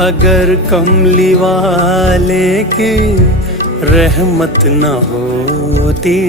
अगर कमली वाले की रहमत न होती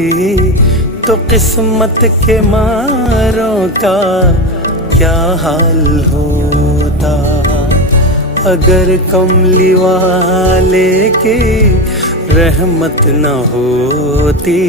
तो किस्मत के मारों का क्या हाल होता। अगर कमली वाले की रहमत न होती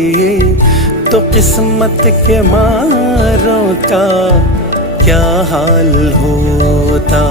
तो किस्मत के मारों का क्या हाल होता।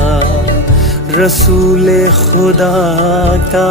रसूले खुदा का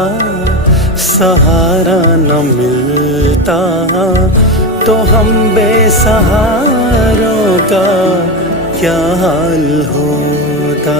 सहारा न मिलता तो हम बेसहारों का क्या हाल होता।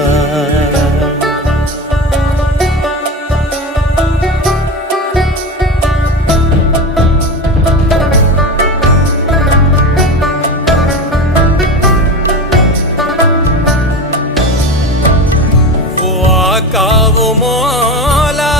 वो मौला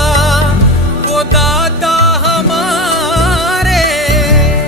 वो दाता हमारे,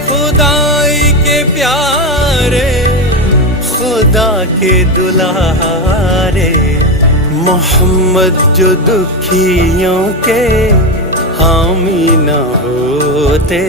खुदाई के प्यारे खुदा के दुलारे। मोहम्मद जो दुखियों के हामी न होते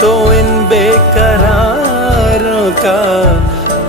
तो इन बेकरारों का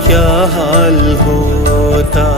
क्या हाल होता।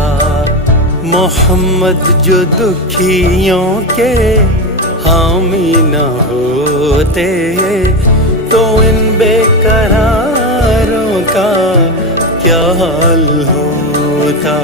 मोहम्मद जो दुखियों के हामी न होते तो इन बेकरारों का क्या हाल होता।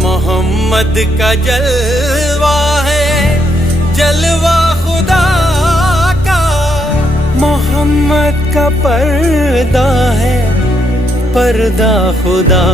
मोहम्मद का जलवा है जलवा खुदा का, मोहम्मद का पर्दा है पर्दा खुदा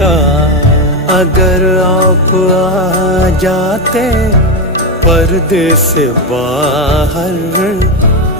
का। अगर आप आ जाते पर्दे से बाहर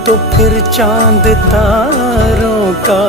तो फिर चांद तारों का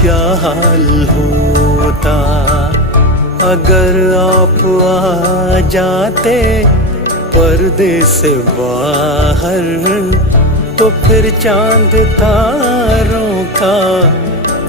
क्या हाल होता। अगर आप आ जाते पर्दे से बाहर तो फिर चांद तारों का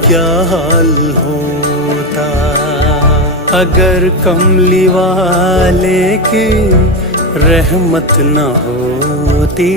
क्या हाल होता। अगर कमली वाले की रहमत न होती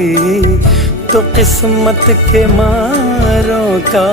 तो किस्मत के मारों का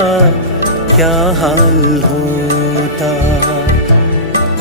क्या हाल होता।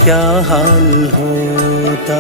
क्या हाल होता,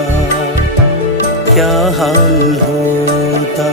क्या हाल होता।